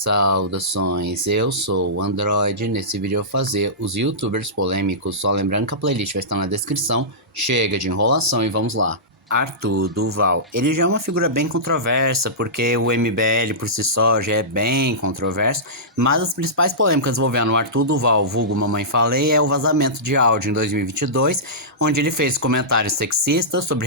Saudações, eu sou o Android. Nesse vídeo eu vou fazer os youtubers polêmicos. Só lembrando que a playlist vai estar na descrição. Chega de enrolação e vamos lá. Arthur Duval, ele já é uma figura bem controversa, porque o MBL por si só já é bem controverso, mas as principais polêmicas envolvendo o Arthur Duval, vulgo Mamãe Falei, é o vazamento de áudio em 2022, onde ele fez comentários sexistas sobre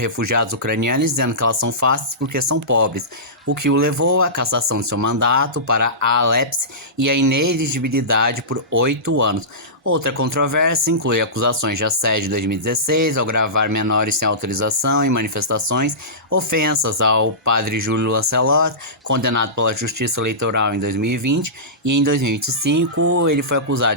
refugiados ucranianos, dizendo que elas são fáceis porque são pobres, o que o levou à cassação de seu mandato para a alepse e a inelegibilidade por 8 anos. Outra controvérsia inclui acusações de assédio em 2016 ao gravar menores sem autorização em manifestações, ofensas ao padre Júlio Lancelotti, condenado pela Justiça Eleitoral em 2020, e em 2025 ele foi acusado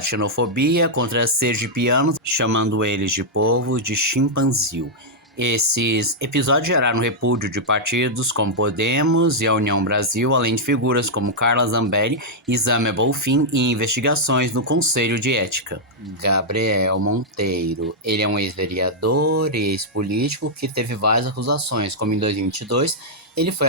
de xenofobia contra sergipianos, chamando eles de povo de chimpanzil. Esses episódios geraram repúdio de partidos como Podemos e a União Brasil, além de figuras como Carla Zambelli e Zâmia Bonfim e investigações no Conselho de Ética. Gabriel Monteiro, ele é um ex-vereador e ex-político que teve várias acusações, como em 2022, ele foi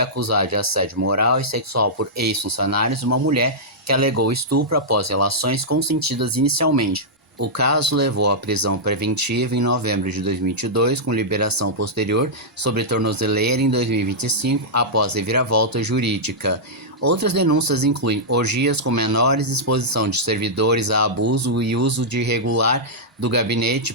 acusado de assédio moral e sexual por ex-funcionários de uma mulher que alegou estupro após relações consentidas inicialmente. O caso levou à prisão preventiva em novembro de 2022, com liberação posterior sobre tornozeleira em 2025, após reviravolta jurídica. Outras denúncias incluem orgias com menores, exposição de servidores a abuso e uso de irregular do gabinete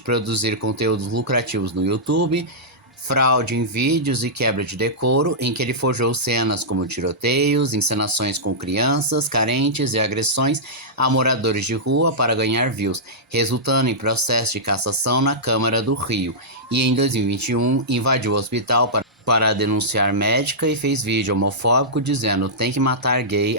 produzir conteúdos lucrativos no YouTube, fraude em vídeos e quebra de decoro, em que ele forjou cenas como tiroteios, encenações com crianças carentes e agressões a moradores de rua para ganhar views, resultando em processo de cassação na Câmara do Rio. E em 2021 invadiu o hospital para denunciar médica e fez vídeo homofóbico dizendo "tem que matar gay",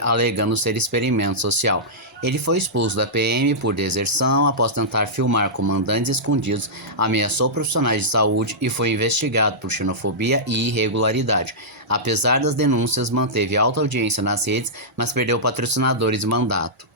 alegando ser experimento social. Ele foi expulso da PM por deserção após tentar filmar comandantes escondidos, ameaçou profissionais de saúde e foi investigado por xenofobia e irregularidade. Apesar das denúncias, manteve alta audiência nas redes, mas perdeu patrocinadores e mandato.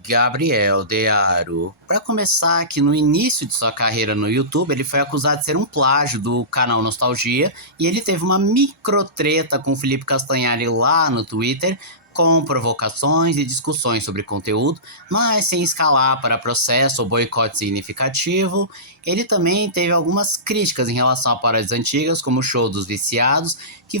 Gabriel Dearo. Para começar, que no início de sua carreira no YouTube, ele foi acusado de ser um plágio do canal Nostalgia e ele teve uma microtreta com Felipe Castanhari lá no Twitter, com provocações e discussões sobre conteúdo, mas sem escalar para processo ou boicote significativo. Ele também teve algumas críticas em relação a paródias antigas, como o Show dos Viciados, que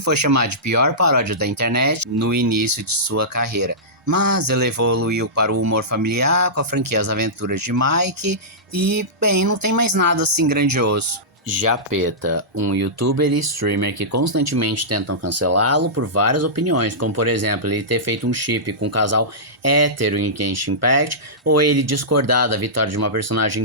foi chamado de pior paródia da internet no início de sua carreira. Mas ele evoluiu para o humor familiar com a franquia As Aventuras de Mike e, bem, não tem mais nada assim grandioso. Japeta, um youtuber e streamer que constantemente tentam cancelá-lo por várias opiniões, como por exemplo ele ter feito um chip com um casal hétero em Genshin Impact, ou ele discordar da vitória de uma personagem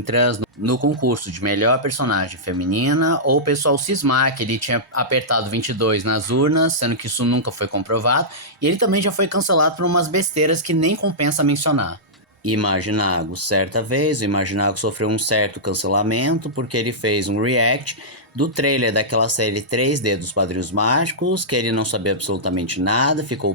trans no concurso de melhor personagem feminina, ou o pessoal cismar que ele tinha apertado 22 nas urnas, sendo que isso nunca foi comprovado, e ele também já foi cancelado por umas besteiras que nem compensa mencionar. Imaginago. Certa vez, o Imaginago sofreu um certo cancelamento porque ele fez um react do trailer daquela série 3D dos Padrinhos Mágicos, que ele não sabia absolutamente nada, ficou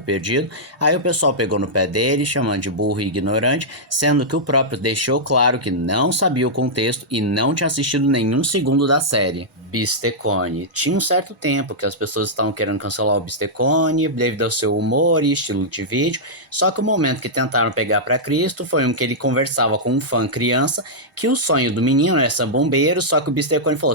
perdido. Aí o pessoal pegou no pé dele, chamando de burro e ignorante, sendo que o próprio deixou claro que não sabia o contexto e não tinha assistido nenhum segundo da série. Bistecone. Tinha um certo tempo que as pessoas estavam querendo cancelar o Bistecone devido ao seu humor e estilo de vídeo, só que o momento que tentaram pegar para Cristo foi um que ele conversava com um fã criança, que o sonho do menino era ser bombeiro, só que o Bistecone falou,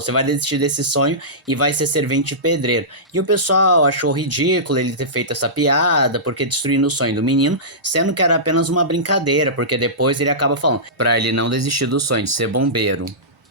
você vai desistir desse sonho e vai ser servente de pedreiro. E o pessoal achou ridículo ele ter feito essa piada, porque destruindo o sonho do menino, sendo que era apenas uma brincadeira, porque depois ele acaba falando para ele não desistir do sonho de ser bombeiro.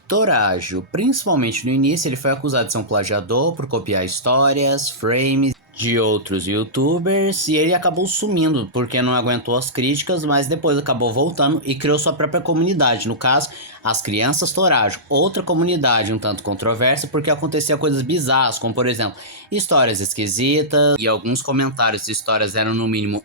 Torajo, principalmente no início, ele foi acusado de ser um plagiador por copiar histórias, frames de outros youtubers e ele acabou sumindo porque não aguentou as críticas, mas depois acabou voltando e criou sua própria comunidade, no caso, as Crianças Torajo, outra comunidade um tanto controversa porque acontecia coisas bizarras, como por exemplo, histórias esquisitas e alguns comentários de histórias eram no mínimo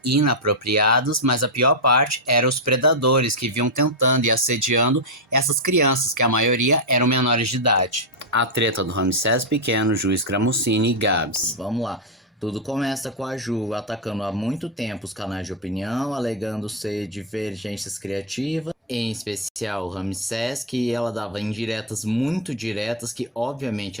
inapropriados, mas a pior parte eram os predadores que vinham tentando e assediando essas crianças, que a maioria eram menores de idade. A treta do Ramsés Pequeno, Juiz Cramucini e Gabs. Vamos lá. Tudo começa com a Ju atacando há muito tempo os canais de opinião, alegando ser divergências criativas em especial o Ramsés, que ela dava indiretas muito diretas, que obviamente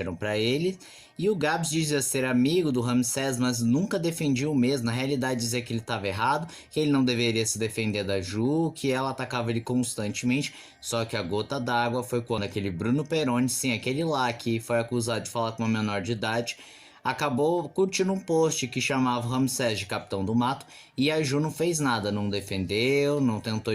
eram para ele, e o Gabs dizia ser amigo do Ramsés, mas nunca defendia o mesmo, na realidade dizia que ele estava errado, que ele não deveria se defender da Ju, que ela atacava ele constantemente, só que a gota d'água foi quando aquele Bruno Peroni, sim, aquele lá que foi acusado de falar com uma menor de idade, acabou curtindo um post que chamava o Ramsés de Capitão do Mato e a Ju não fez nada, não defendeu, não tentou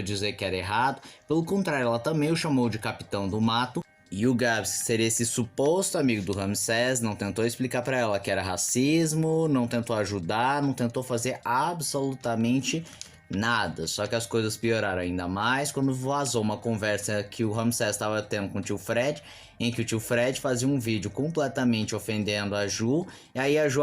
dizer que era errado, pelo contrário, ela também o chamou de Capitão do Mato. E o Gabs, que seria esse suposto amigo do Ramsés, não tentou explicar para ela que era racismo, não tentou ajudar, não tentou fazer absolutamente nada. Só que as coisas pioraram ainda mais quando vazou uma conversa que o Ramsés estava tendo com o tio Fred, em que o tio Fred fazia um vídeo completamente ofendendo a Ju, e aí a Ju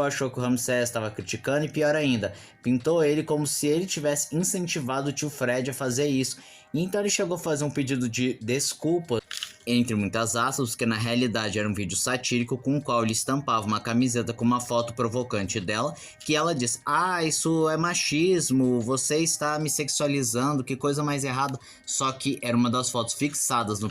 achou que o Ramsés estava criticando, e pior ainda, pintou ele como se ele tivesse incentivado o tio Fred a fazer isso. Então ele chegou a fazer um pedido de desculpa, entre muitas aspas, porque na realidade era um vídeo satírico com o qual ele estampava uma camiseta com uma foto provocante dela, que ela disse: ah, isso é machismo, você está me sexualizando, que coisa mais errada. Só que era uma das fotos fixadas no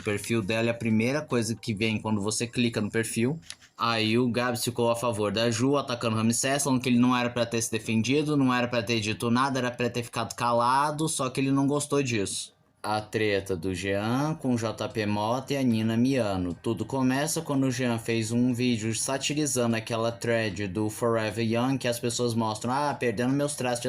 perfil dela, e a primeira coisa que vem quando você clica no perfil. Aí o Gabs ficou a favor da Ju, atacando o Ramsés, falando que ele não era pra ter se defendido, não era pra ter dito nada, era pra ter ficado calado, só que ele não gostou disso. A treta do Jean com o JP Mota e a Nina Miano. Tudo começa quando o Jean fez um vídeo satirizando aquela thread do Forever Young, que as pessoas mostram, perdendo meus traços de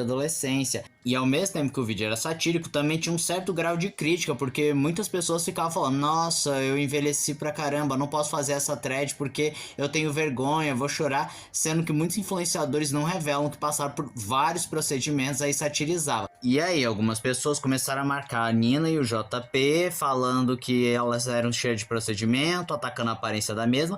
adolescência. E ao mesmo tempo que o vídeo era satírico, também tinha um certo grau de crítica, porque muitas pessoas ficavam falando: nossa, eu envelheci pra caramba, não posso fazer essa thread porque eu tenho vergonha, vou chorar, sendo que muitos influenciadores não revelam que passaram por vários procedimentos, aí satirizavam. E aí, algumas pessoas começaram a marcar a Nina e o JP, falando que elas eram cheias de procedimento, atacando a aparência da mesma.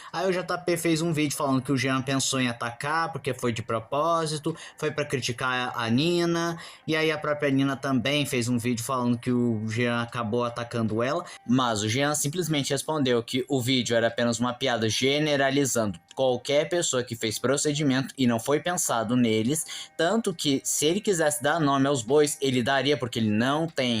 Aí o JP fez um vídeo falando que o Jean pensou em atacar, porque foi de propósito, foi pra criticar a Nina. E aí a própria Nina também fez um vídeo falando que o Jean acabou atacando ela. Mas o Jean simplesmente respondeu que o vídeo era apenas uma piada generalizando qualquer pessoa que fez procedimento e não foi pensado neles, tanto que se ele quisesse dar nome aos bois, ele daria, porque ele não tem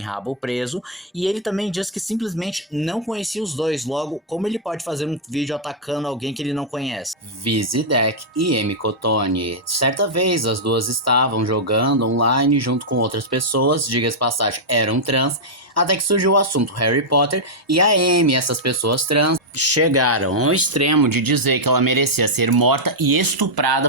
rabo preso, e ele também diz que simplesmente não conhecia os dois, logo, como ele pode fazer um vídeo atacando alguém que ele não conhece? Vizidek e Emi Cotone. Certa vez, as duas estavam jogando online junto com outras pessoas, diga-se passagem, eram trans, até que surgiu o assunto Harry Potter e a Amy, essas pessoas trans, chegaram ao extremo de dizer que ela merecia ser morta e estuprada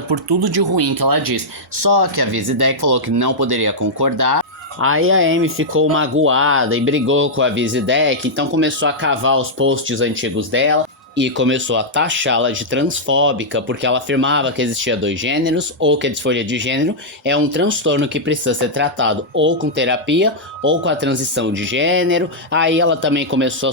por tudo de ruim que ela disse. Só que a Vizidek falou que não poderia concordar. Aí a Amy ficou magoada e brigou com a Vizidek, então começou a cavar os posts antigos dela e começou a taxá-la de transfóbica, porque ela afirmava que existia dois gêneros, ou que a disforia de gênero é um transtorno que precisa ser tratado ou com terapia, ou com a transição de gênero. Aí ela também começou a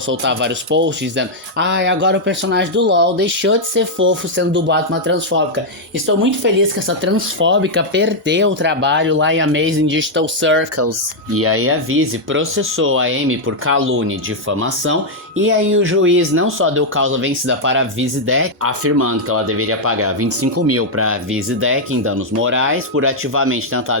soltar vários posts dizendo: agora o personagem do LoL deixou de ser fofo sendo dublado uma transfóbica. Estou muito feliz que essa transfóbica perdeu o trabalho lá em Amazing Digital Circles. E aí a Vizi processou a Amy por calúnia e difamação, e aí o juiz não só deu causa vencida para a Vizidek, afirmando que ela deveria pagar 25 mil para a Vizidek em danos morais por ativamente tentar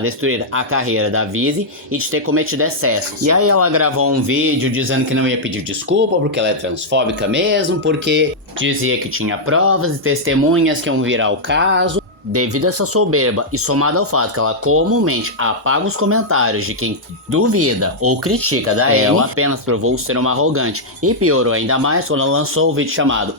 destruir a carreira da Vizi e de ter cometido excessos. E aí ela gravou um vídeo dizendo que não ia pedir desculpa porque ela é transfóbica mesmo, porque dizia que tinha provas e testemunhas que iam virar o caso. Devido a essa soberba e somado ao fato que ela comumente apaga os comentários de quem duvida ou critica da Amy, ela apenas provou ser uma arrogante. E piorou ainda mais quando ela lançou o vídeo chamado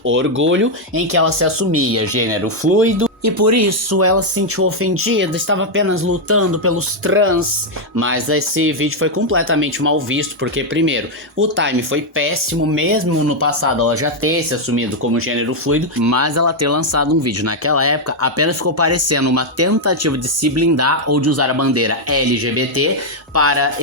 Orgulho, em que ela se assumia gênero fluido. E por isso ela se sentiu ofendida, estava apenas lutando pelos trans. Mas esse vídeo foi completamente mal visto, porque primeiro, o time foi péssimo, mesmo no passado ela já ter se assumido como gênero fluido, mas ela ter lançado um vídeo naquela época apenas ficou parecendo uma tentativa de se blindar ou de usar a bandeira LGBT para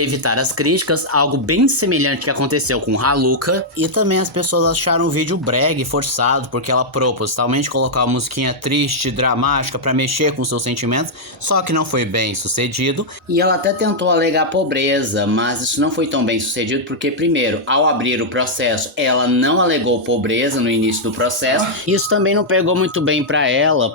evitar as críticas, algo bem semelhante que aconteceu com Haluka. E também as pessoas acharam o vídeo brega e forçado, porque ela propositalmente colocou uma musiquinha triste, dramática, para mexer com seus sentimentos, só que não foi bem sucedido. E ela até tentou alegar pobreza, mas isso não foi tão bem sucedido, porque primeiro, ao abrir o processo, ela não alegou pobreza no início do processo. Isso também não pegou muito bem para ela,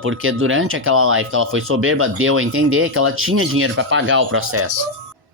porque durante aquela live que ela foi soberba, deu a entender que ela tinha dinheiro para pagar o processo.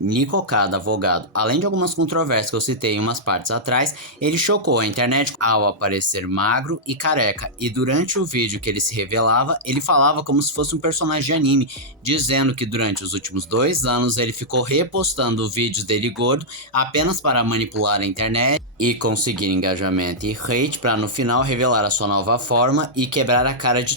Nico Cada, advogado, além de algumas controvérsias que eu citei em umas partes atrás, ele chocou a internet ao aparecer magro e careca, e durante o vídeo que ele se revelava, ele falava como se fosse um personagem de anime, dizendo que durante os últimos 2 anos ele ficou repostando vídeos dele gordo apenas para manipular a internet e conseguir engajamento e hate para no final revelar a sua nova forma e quebrar a cara de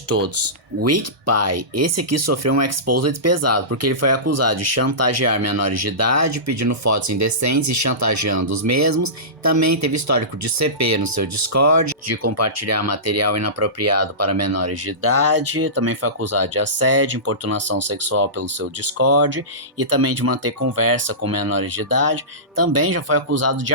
todos. Weak Pie, esse aqui sofreu um exposed pesado, porque ele foi acusado de chantagear menores de idade, pedindo fotos indecentes e chantageando os mesmos. Também teve histórico de CP no seu Discord, de compartilhar material inapropriado para menores de idade. Também foi acusado de assédio, importunação sexual pelo seu Discord e também de manter conversa com menores de idade. Também já foi acusado de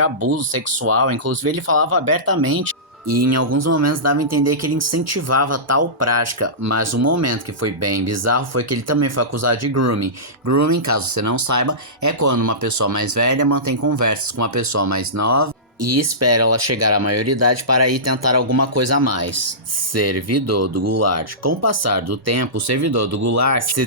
abuso sexual, inclusive ele falava abertamente e em alguns momentos dava a entender que ele incentivava tal prática, mas um momento que foi bem bizarro foi que ele também foi acusado de grooming. Grooming, caso você não saiba, é quando uma pessoa mais velha mantém conversas com uma pessoa mais nova e espera ela chegar à maioridade para ir tentar alguma coisa a mais. Servidor do Goulart. Com o passar do tempo, o servidor do Goulart se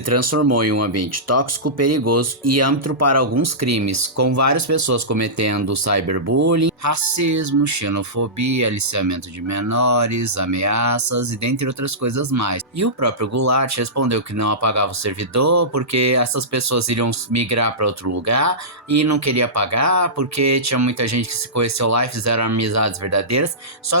transformou em um ambiente tóxico, perigoso e amplo para alguns crimes, com várias pessoas cometendo cyberbullying, racismo, xenofobia, aliciamento de menores, ameaças e dentre outras coisas mais. E o próprio Goulart respondeu que não apagava o servidor porque essas pessoas iriam migrar para outro lugar e não queria pagar porque tinha muita gente que se conheceu lá e fizeram amizades verdadeiras. Só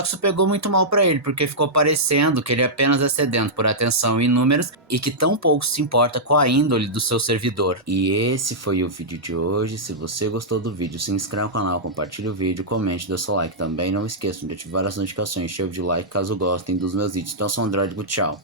que isso pegou muito mal pra ele, porque ficou parecendo que ele apenas é sedento por atenção e números e que tão pouco se importa com a índole do seu servidor. E esse foi o vídeo de hoje. Se você gostou do vídeo, se inscreva no canal, compartilhe o vídeo, comente, dê seu like também. Não esqueçam de ativar as notificações, chave de like caso gostem dos meus vídeos. Então, eu sou o Android, tchau.